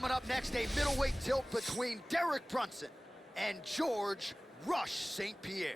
Coming up next, a middleweight tilt between Brunson and George Rush St-Pierre.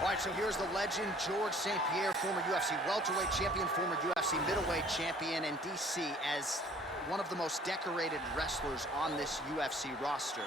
All right, so here's the legend, George St-Pierre, former UFC welterweight champion, former UFC middleweight champion, and DC as one of the most decorated wrestlers on this UFC roster.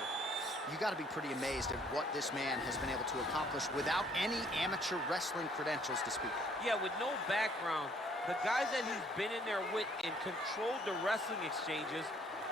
You got to be pretty amazed at what this man has been able to accomplish without any amateur wrestling credentials to speak of. Yeah, with no background, the guys that he's been in there with and controlled the wrestling exchanges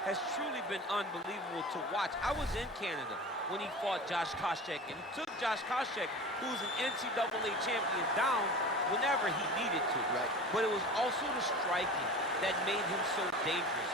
has truly been unbelievable to watch. I was in Canada when he fought Josh Koscheck, and he took Josh Koscheck, who's an NCAA champion, down whenever he needed to. Right. But it was also the striking that made him so dangerous.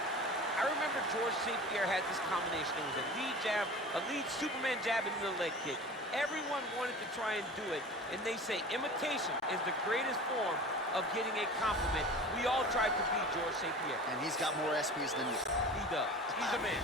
I remember George St-Pierre had this combination. It was a lead jab, a lead Superman jab, and then a leg kick. Everyone wanted to try and do it, and they say imitation is the greatest form of getting a compliment. We all tried to be George St-Pierre. And he's got more ESPYs than you. He does. He's a man.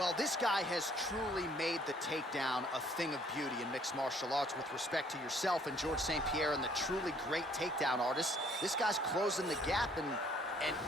Well, this guy has truly made the takedown a thing of beauty in mixed martial arts with respect to yourself and George St-Pierre and the truly great takedown artists. This guy's closing the gap and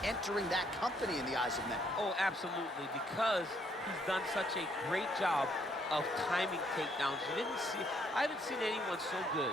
entering that company in the eyes of men. Oh, absolutely, because he's done such a great job of timing takedowns. I haven't seen anyone so good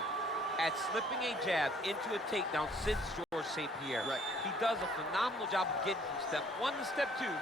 at slipping a jab into a takedown since George St-Pierre. Right. He does a phenomenal job of getting from step one to step two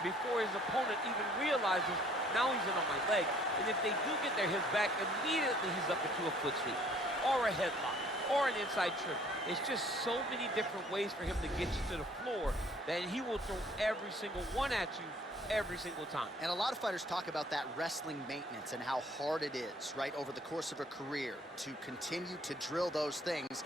before his opponent even realizes, now he's in on my leg. And if they do get there, his back, immediately he's up into a foot sweep, or a headlock, or an inside trip. It's just so many different ways for him to get you to the floor that he will throw every single one at you every single time. And a lot of fighters talk about that wrestling maintenance and how hard it is, right, over the course of a career to continue to drill those things.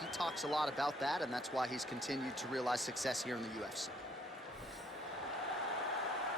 He talks a lot about that, and that's why he's continued to realize success here in the UFC.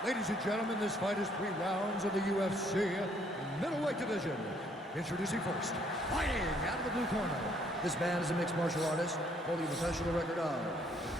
Ladies and gentlemen, this fight is 3 rounds of the UFC middleweight division. Introducing first, fighting out of the blue corner. This man is a mixed martial artist, holding a professional record of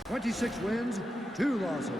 26 wins, 2 losses.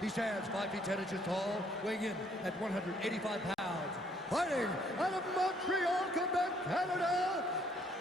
He stands 5 feet 10 inches tall, weighing in at 185 pounds. Fighting out of Montreal, Quebec, Canada,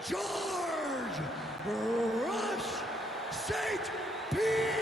George Rush St-Pierre!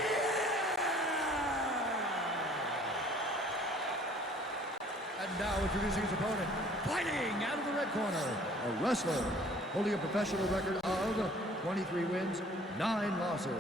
And now introducing his opponent, fighting out of the red corner, a wrestler holding a professional record of 23 wins, 9 losses.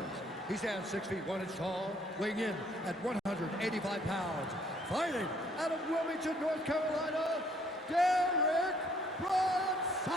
He stands 6 feet 1 inch tall, weighing in at 185 pounds. Fighting out of Wilmington, North Carolina, Derek Brunson!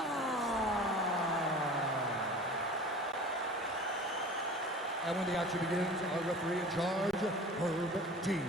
And when the action begins, our referee in charge, Herb Dean.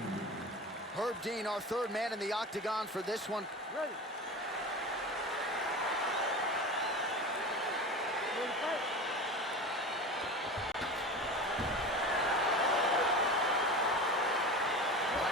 Herb Dean, our third man in the octagon for this one. Ready.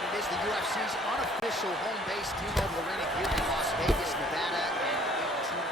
It is the UFC's unofficial home base, T-Mobile Arena here in Las Vegas, Nevada, and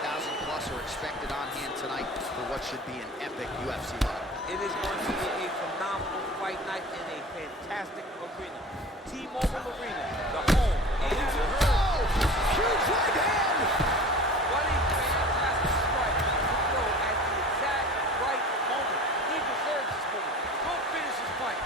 18,000 plus are expected on hand tonight for what should be an epic UFC fight. It is going to be a phenomenal fight night in a fantastic arena. T-Mobile Arena, the home. Oh! Huge right hand! What a fantastic strike to throw at the exact right moment. He deserves this moment. Go finish his fight.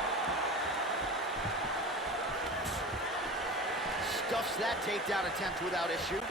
Stuffs that takedown attempt without issue.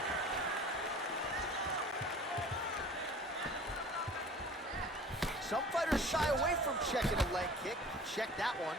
Some fighters shy away from checking a leg kick. Check that one.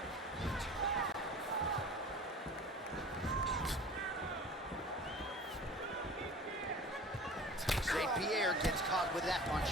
St-Pierre gets caught with that punch.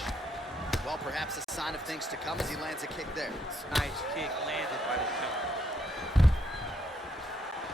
Well, perhaps a sign of things to come as he lands a kick there. Nice kick landed by the jump.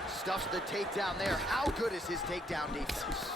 Stuffs the takedown there. How good is his takedown defense?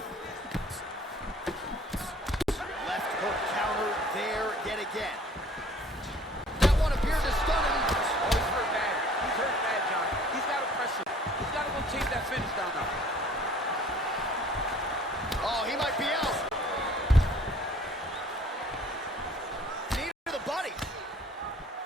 Left hook counter there yet again. That one appeared to stun him. Oh, he's hurt bad. He's hurt bad, John. He's got to press him. He's got to go chase that finish down now. Oh, he might be out. Knee to the body.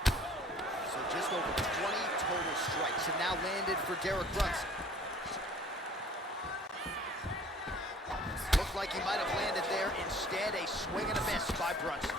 So just over 20 total strikes have now landed for Derek Brunson. he might have landed there. Instead, a swing and a miss by Brunson.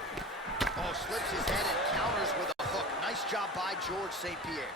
Oh, slips his head and counters with a hook. Nice job by George St-Pierre.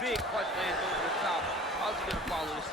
Big punch lands over the top. How's he gonna follow this?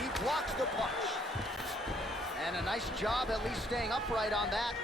He blocks the punch. And a nice job at least staying upright on that.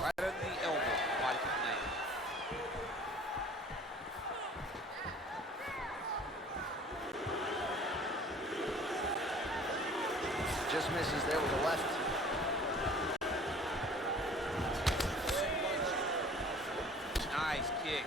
Right under the elbow. Body can land. Just misses there with the left. Nice kick.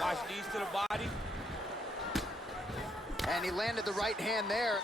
Watch knees to the body. And he landed the right hand there.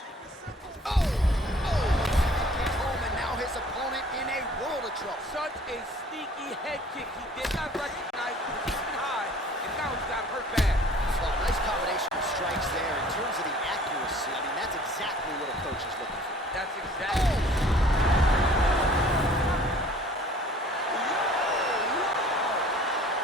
Oh! Oh! Came home, and now his opponent in a world of trouble. Such a sneaky head kick. He did not recognize position high, and now he's got hurt bad. Oh, nice combination of strikes there. In terms of the accuracy, I mean, that's exactly what a coach is looking for. That's exactly.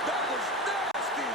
That was nasty!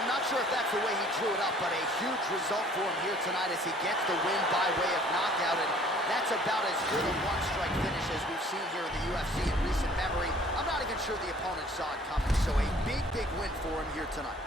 I'm not sure if that's the way he drew it up, but a huge result for him here tonight as he gets the win by way of knockout, and that's about as good a one-strike finish as we've seen here in the UFC in recent memory. I'm not even sure the opponent saw it coming, so a big, big win for him here tonight.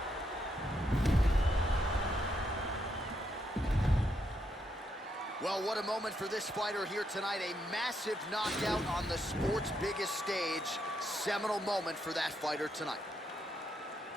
Well, what a moment for this fighter here tonight. A massive knockout on the sport's biggest stage. Seminal moment for that fighter tonight.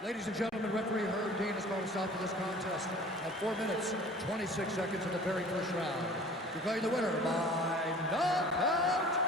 Ladies and gentlemen, referee Herb Dean has called a stop to this contest at 4 minutes, 26 seconds in the very first round. Declaring the winner by knockout,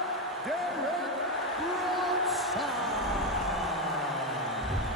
Brunson.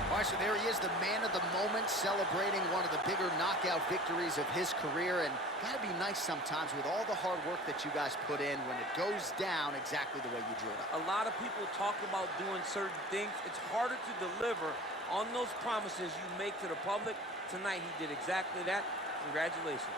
All right, so there he is, the man of the moment, celebrating one of the bigger knockout victories of his career. And gotta be nice sometimes with all the hard work that you guys put in when it goes down exactly the way you drew it up. A lot of people talk about doing certain things. It's harder to deliver on those promises you make to the public. Tonight, he did exactly that. Congratulations.